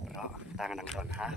berapa tangan nang don ha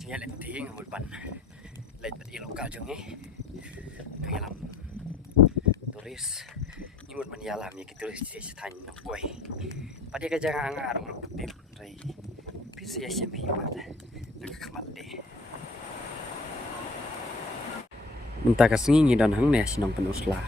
chính lại tí một bận lên bật yêu cả trong ấy cái làm turis nhưng một mình làm những cái turis thì thành nó quay pada cái jangan ngarang rutin rồi bisa ya sih pada nak kembali minta kesengi dan hang nih sinong penusla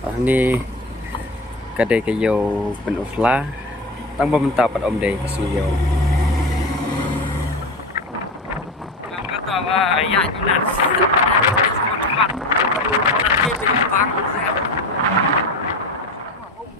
hang ni kadai kayo penusla tăng bom minta pada om deh kesengi yo ya junar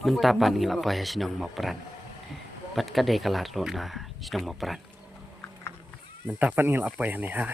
mentapan ngilak apa ya sinong mau peran bat kadai kalar lo na sinong mau peran mentapan ngilak apa ya nih ha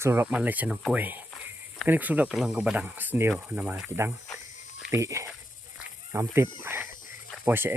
surat malai sinong kue kenik sudah kelong ke badang sendio nama tidang ti ngamtip kapoi se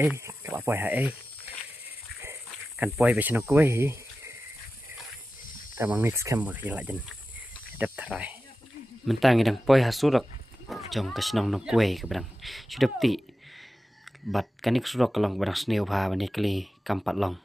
kalapoi ha kan poi be sinong kue tamang mix kem gila jen sedap terai mentang idang poi hasurak jong kesinong no kue ke badang sudah ti bat kanik surak kelong badang sendio ha bani kali kampat long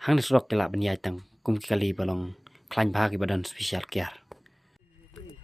hang ni surak kelak bani tang kum kali balong klan bha ke badan spesial kiar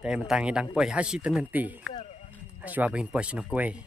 tay mentang idang poi hasi tenenti haswa bangin poi sinong kue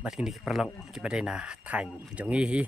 bat kini perlong ki badai na thain jongi hi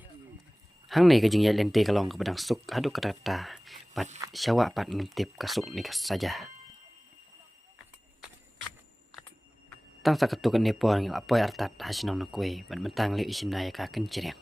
hang ni ke jing ya lente kelong ke badang suk aduk kata bat syawa pat ngintip kasuk ni saja tang sa ketuk ni por ngil apoy artat hasinong na kue bat mentang li isinay ka kencireng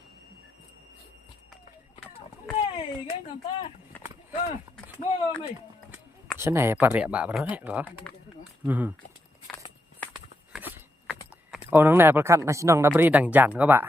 sanay pariak ba bro ko nang nè perkat hasinong na beri dang jan ko ba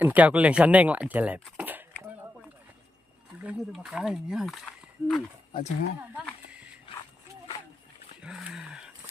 en kau ko leng saneng la jelep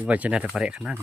baca nada parek kenang.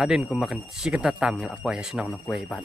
Hadin ku makan chicken tatam ngil apa ya sinong nak kue ban.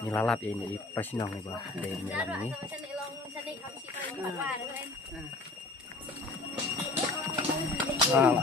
Ni lalap ini pas sinong ni bah dari malam ini.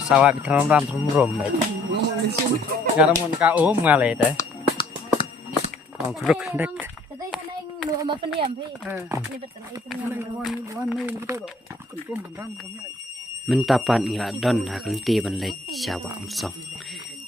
Sawah biteram ram rum baik. Ngaramun ka ngalai teh. Ong kruk dek. Tadi sana yang nu ama pendiam pi. Ini betul itu Mentapan ngila don hakelti ban lek sawah amsong.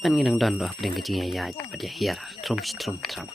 Ban nginang don doh pedeng kecing ya pada hiar trum tram.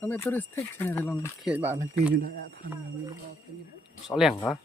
Kami turis tek sini relong kiai ba nanti juga akan Soalnya enggak.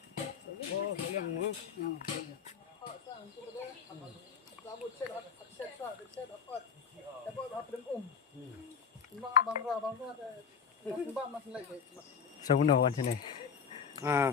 Saunawan sini.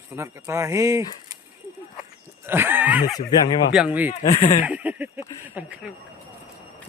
Senar ketahi. Subiang ni mah. Biang wi.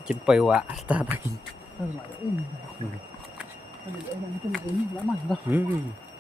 Cin pai wa ta daging.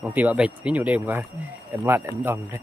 Bang tiba baik pinju dem ka. Em lat em dong deh.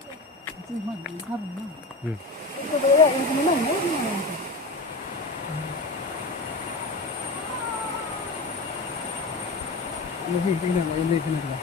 lebih tinggal ini kena.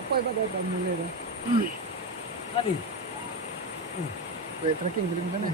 Apa itu ada mulai dah. Tadi. Trekking dari mana?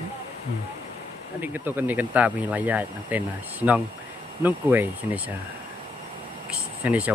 Adik ketukan di kenta wilayah nang tena sinong nung kue Indonesia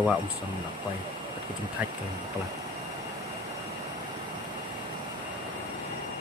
wa umsong lapai pat kucing thai ke pelat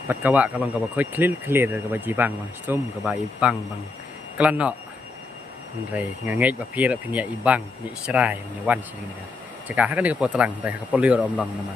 pat kawa kalong ka ba khoi clear ka ba jibang bang sum ka ba ibang bang klan no nrai ngangej ba phir phinia ibang ni israi ni wan sing ni ka jaka ha kan ka potrang tai ka poliur om long nama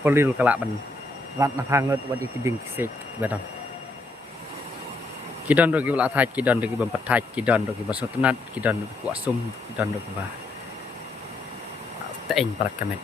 poliur kala ban lat na phang ngot wadi kiding kisek badon kidon rogi wala thai kidon rogi bam pat thai kidon rogi basut tenat kidon rogi kuat sum kidon rogi ba ta eng parak kamet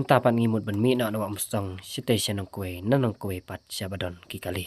Mentapan ngimut ban mi na nawak mustang station ng kue nanong kue pat Syabadon kikali.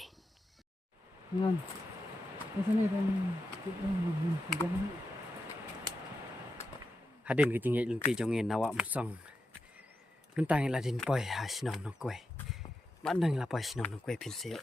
Ngon. Rasanya kan jangan. Hadin kitingit lenti jongin nawak mustang. Mentang ila din poi ha sinong nong kue. Mandang ila poi sinong nong kue pinseo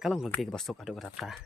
Kalong lenti ke basuk aduk rata.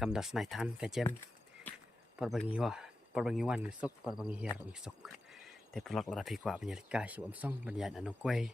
Kamdas naitan ke jam. Perbangiwan ngisuk, perbangihir ngisuk. Te pelak rapi kwa penyelika si amsong banyan anong kue.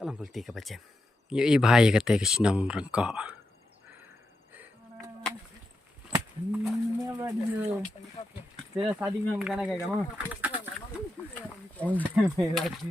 Kalong lenti ke bajem. Yo bahaya kate ke sinong rengkok. Ini apa dia? Saya tadi memang kana kayak kamu. Oh, lagi.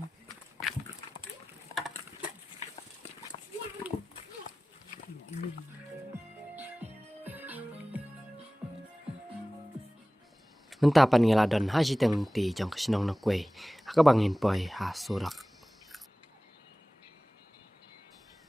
Mentapan ngiladon ha si teng ti jong kesinong no kue. Haka bangin poi ha surak.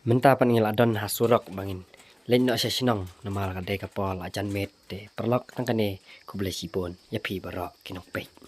Mentapan ngiladon ha surak bangin. Lain no siya sinong namal kadai kapol ajan met de perlok tangkane kublai sipon ya pi barok kinong pek.